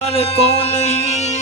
को नहीं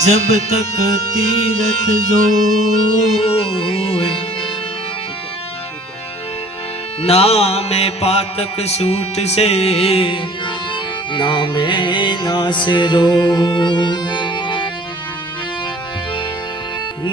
जब तक तीरथ जो ना मैं पातक सूट से ना मैं नासिरो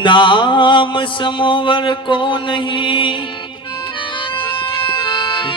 नाम समोवर को नहीं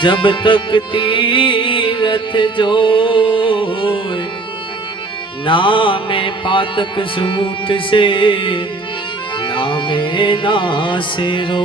जब तक तीरथ जो ना मैं पातक सूट से ना मैं नासिरो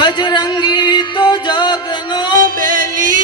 बजरंगी तो जागनो बेली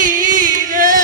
रे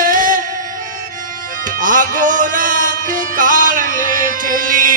आगोरा के काले ठेली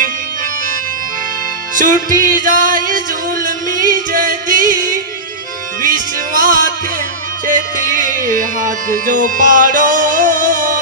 छूटी जाए जुल्मी जदी विश्वास चेती हाथ जो पाड़ो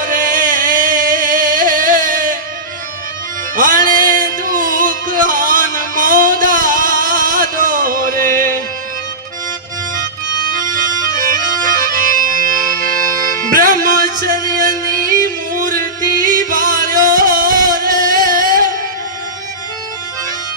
रे अने दुख हान मोदा दो रे ब्रह्मचर्यनी मूर्ति बार्यो रे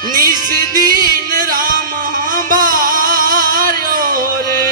निस्दीन राम बार्यो रे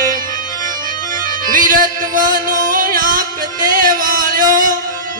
वीरत्वनो याक देवाळ्यो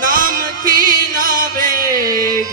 नाम थी नावे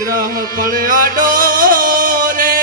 ग्रह पण आडो रे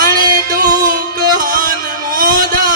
अणे दुख हान मोदा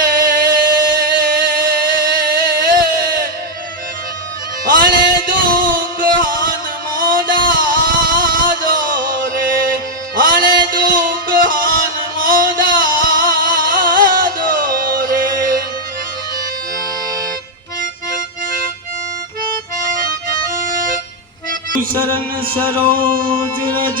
शरण सरोज रज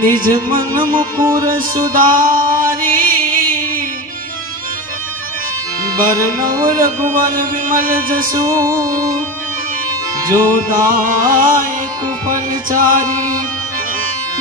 निज मन मुकुर सुधारी बरनव रघुवर विमल जसु जो दायक फलचारी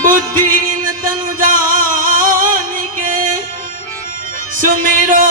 बुद्धिहीन तनु जानिके सुमिरो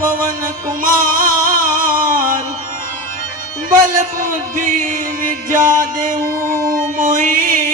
पवन कुमार बल बुद्धि विद्या देऊ मोहि